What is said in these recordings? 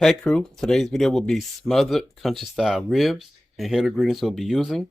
Hey crew, today's video will be smothered country style ribs, and here are the ingredients we'll be using.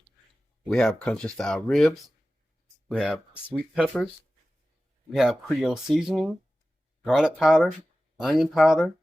We have country style ribs, we have sweet peppers, we have Creole seasoning, garlic powder, onion powder,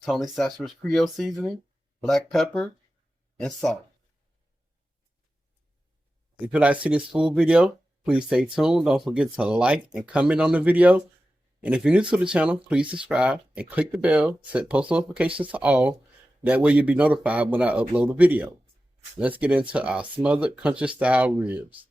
Tony Sasser's Creole seasoning, black pepper, and salt. If you'd like to see this full video, please stay tuned. Don't forget to like and comment on the video. And if you're new to the channel, please subscribe and click the bell, set post notifications to all. That way you'll be notified when I upload a video. Let's get into our smothered country style ribs.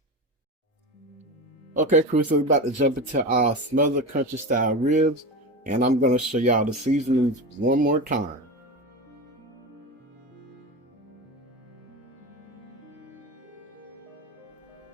Okay, crew, so we're about to jump into our smothered country style ribs. And I'm going to show y'all the seasonings one more time.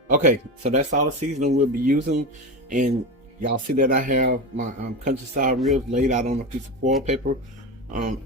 Okay, so that's all the seasoning we'll be using. And y'all see that I have my country style ribs laid out on a piece of foil paper.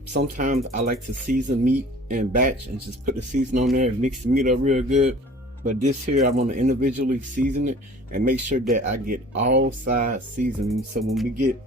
Sometimes I like to season meat in batch and just put the season on there and mix the meat up real good. But this here, I'm going to individually season it and make sure that I get all sides seasoned. So when we get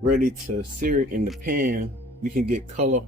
ready to sear it in the pan, we can get color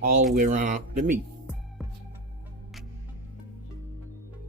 all the way around the meat.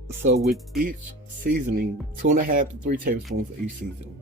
So with each seasoning, 2.5 to 3 tablespoons of each seasoning.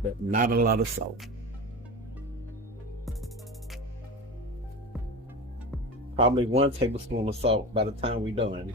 But not a lot of salt. Probably 1 tablespoon of salt by the time we're done.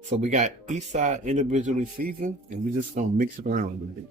So we got each side individually seasoned, and we're just gonna mix it around a little bit.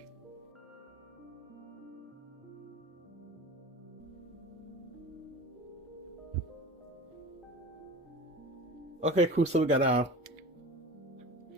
Okay, cool. So we got our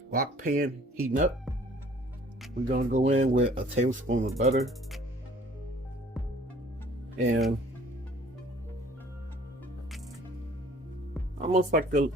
wok pan heating up. We're gonna go in with a tablespoon of butter and almost like the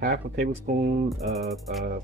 half a tablespoon of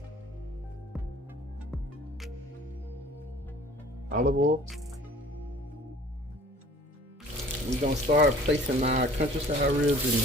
olive oil. We're gonna start placing our country style ribs in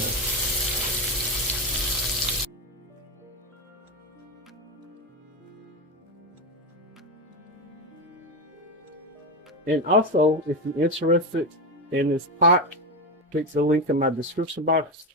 there. And also, if you're interested in this pot, click the link in my description box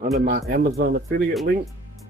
under my Amazon affiliate link,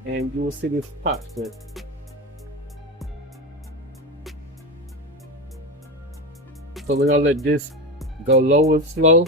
and you will see this pot fit. So we're gonna let this go low and slow.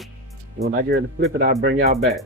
And when I get ready to flip it, I'll bring y'all back.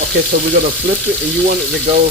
Okay, so we're gonna flip it, and you want it to go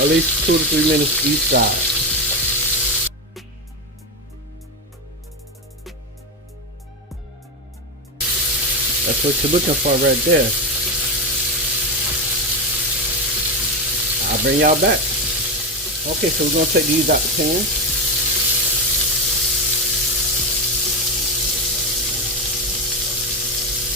at least 2 to 3 minutes each side. That's what you're looking for right there. I'll bring y'all back. Okay, so we're gonna take these out the pan.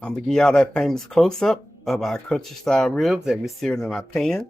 I'm gonna give y'all that famous close-up of our country style ribs that we seared in my pan.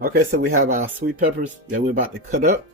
Okay, so we have our sweet peppers that we're about to cut up.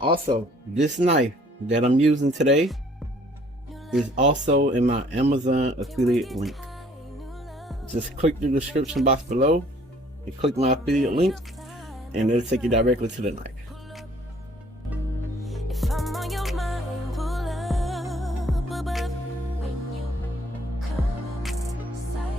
Also, this knife that I'm using today is also in my Amazon affiliate link. Just click the description box below and click my affiliate link, and it'll take you directly to the knife. If I'm on your mind, pull up above when you come inside.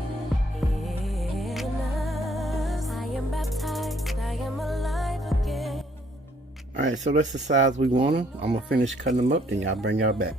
Alright, so that's the size we want them. I'm gonna finish cutting them up, then y'all bring y'all back.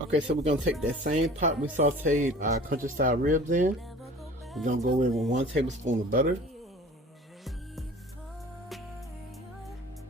Okay, so we're gonna take that same pot we sauteed our country style ribs in. We're gonna go in with 1 tablespoon of butter.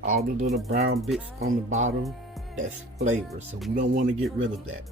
All the little brown bits on the bottom, that's flavor, so we don't want to get rid of that.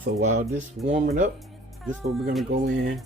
So while this warming up, this is what we're gonna go in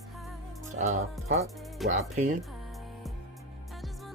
to our pot or our pan.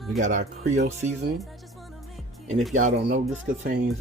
We got our Creole seasoning, and if y'all don't know, this contains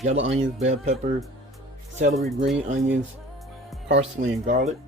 yellow onions, bell pepper, celery, green onions, parsley, and garlic,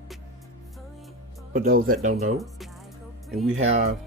for those that don't know. And we have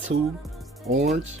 2 orange,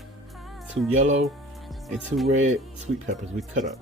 2 yellow, and 2 red sweet peppers we cut up.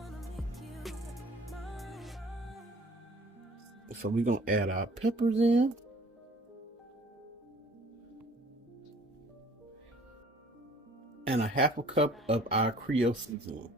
So we're gonna add our peppers in. And a 1/2 cup of our Creole seasoning.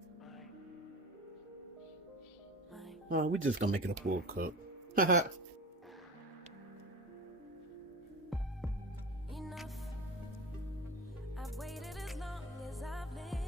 We're just gonna make it a full cup.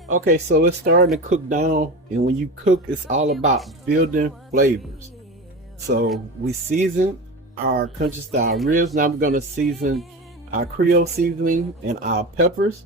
Okay, so it's starting to cook down, and when you cook, it's all about building flavors. So we season our country style ribs. Now we're gonna season our Creole seasoning and our peppers.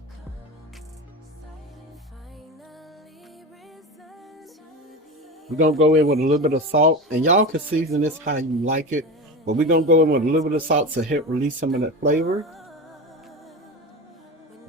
We're gonna go in with a little bit of salt, and y'all can season this how you like it, but we're gonna go in with a little bit of salt to help release some of that flavor.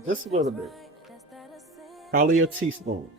Just a little bit, probably a teaspoon.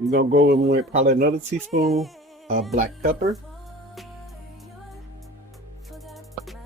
We're gonna go in with probably another teaspoon of black pepper.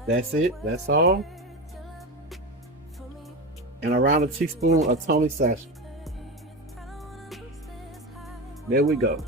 That's it, that's all. And around a teaspoon of Tony sachet. There we go.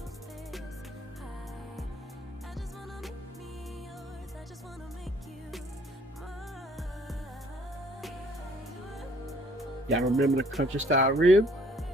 Y'all remember the country style rib?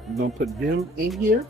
We're gonna put them in here.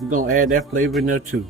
We're gonna add that flavor in there too.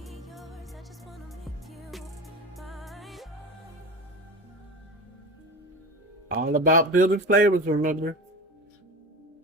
All about building flavors, remember?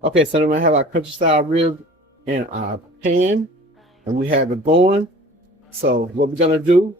Okay, so then we have our country style rib in our pan, and we have it going. So what we're gonna do,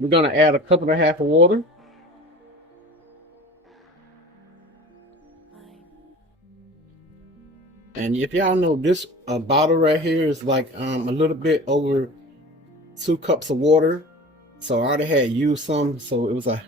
we're gonna add a 1.5 cups of water. And if y'all know, this bottle right here is like a little bit over 2 cups of water. So I already had used some, so it was a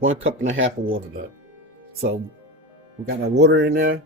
1.5 cups of water though. So we got our water in there,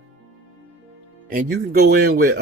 and you can go in with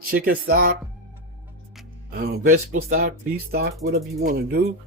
chicken stock, vegetable stock, beef stock, whatever you want to do.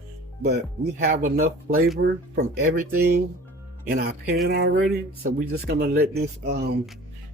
But we have enough flavor from everything in our pan already, so we're just gonna let this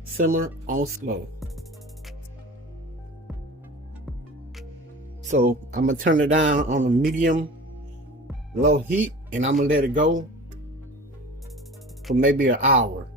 simmer on slow. So I'm gonna turn it down on a medium low heat, and I'm gonna let it go for maybe an hour.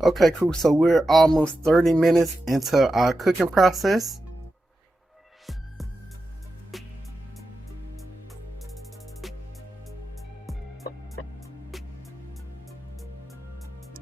Okay, cool. So we're almost 30 minutes into our cooking process.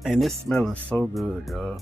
And it's smelling so good, y'all.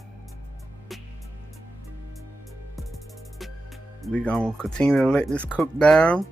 We're gonna continue to let this cook down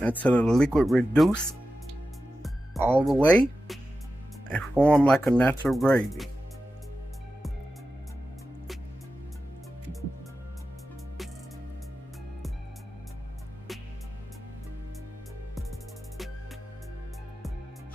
until the liquid reduce all the way and form like a natural gravy.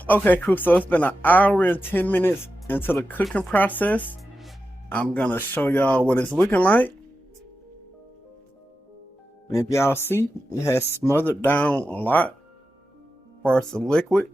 Okay, cool. So it's been an hour and 10 minutes into the cooking process. I'm gonna show y'all what it's looking like. And if y'all see, it has smothered down a lot as far as the liquid.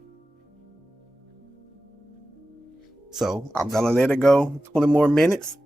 So I'm gonna let it go 20 more minutes,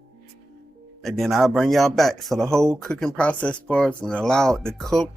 and then I'll bring y'all back. So the whole cooking process starts and allow it to cook.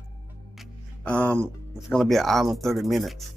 It's gonna be an hour and 30 minutes.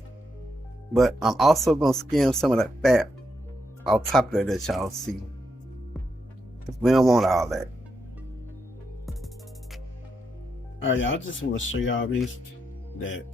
But I'm also gonna skim some of that fat on top of that y'all see. We don't want all that. Alright, y'all, I just want to show y'all this, that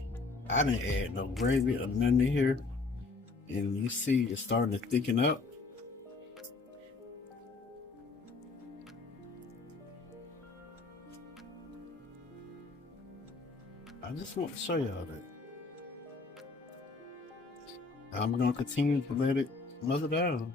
I didn't add no gravy or nothing in here. And you see it's starting to thicken up. I just want to show y'all that. I'm going to continue to let it smother down.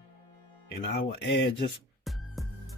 And I will add just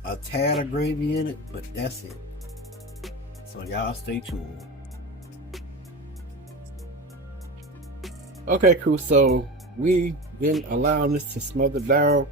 a tad of gravy in it, but that's it. So y'all stay tuned. Okay, cool. So we've been allowing this to smother down,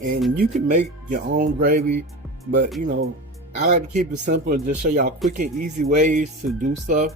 and you can make your own gravy, but you know, I like to keep it simple and just show y'all quick and easy ways to do stuff.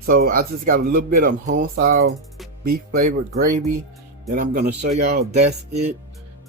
So I just got a little bit of home style beef flavored gravy that I'm gonna show y'all. That's it.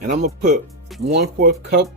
And I'm gonna put 1/4 cup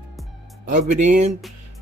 of it in,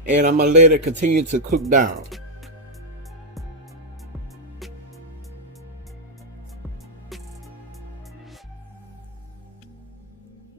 and I'm gonna let it continue to cook down.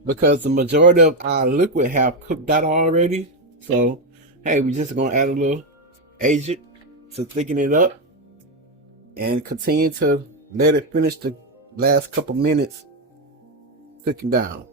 Because the majority of our liquid have cooked out already. So hey, we're just gonna add a little agent to thicken it up and continue to let it finish the last couple minutes cooking down.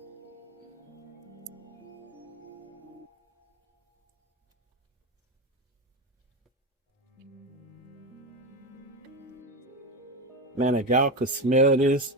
Man, if y'all could smell this,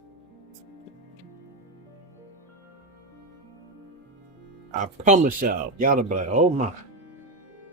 I promise y'all will be like, oh my,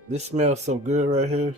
this smells so good right here.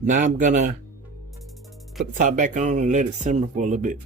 Now I'm gonna put the top back on and let it simmer for a little bit.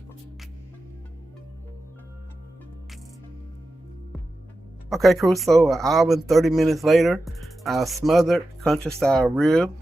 Okay, cool. So an hour and 30 minutes later, our smothered country style ribs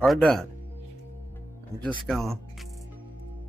are done. I'm just gonna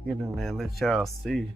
get in there and let y'all see.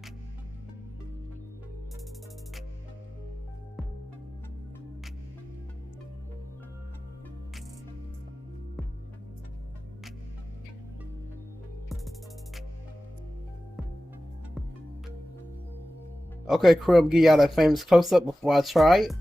Okay, crew, give y'all that famous close-up before I try it.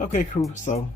Okay, cool. So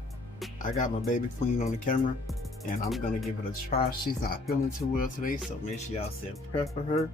I got my baby queen on the camera, and I'm gonna give it a try. She's not feeling too well today, so make sure y'all send prep for her.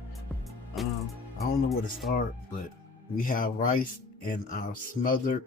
I don't know where to start, but we have rice and our smothered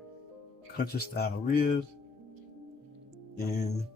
country style ribs, and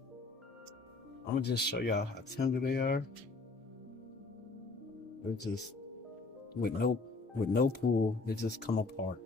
I'm gonna just show y'all how tender they are. They're just with no pull, they just come apart.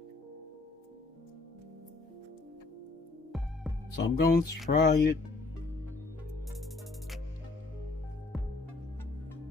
So I'm going to try it.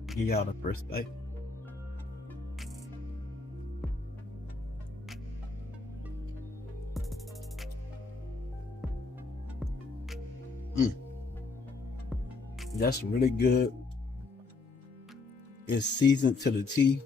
Give y'all the first bite. That's really good. It's seasoned to the T.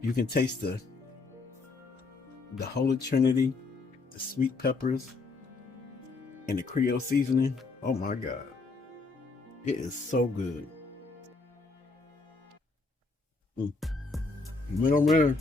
You can taste the Holy Trinity, the sweet peppers, and the Creole seasoning. Oh my God. It is so good. Middle rare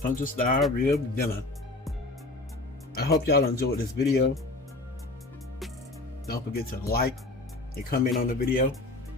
country style rib dinner. I hope y'all enjoyed this video. Don't forget to like and comment on the video.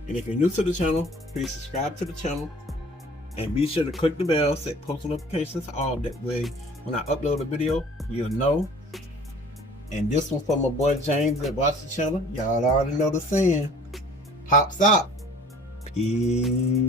And if you're new to the channel, please subscribe to the channel. And be sure to click the bell, set post notifications all. That way, when I upload a video, you'll know. And this one for my boy James that watch the channel. Y'all already know the saying. Pops out. Peace.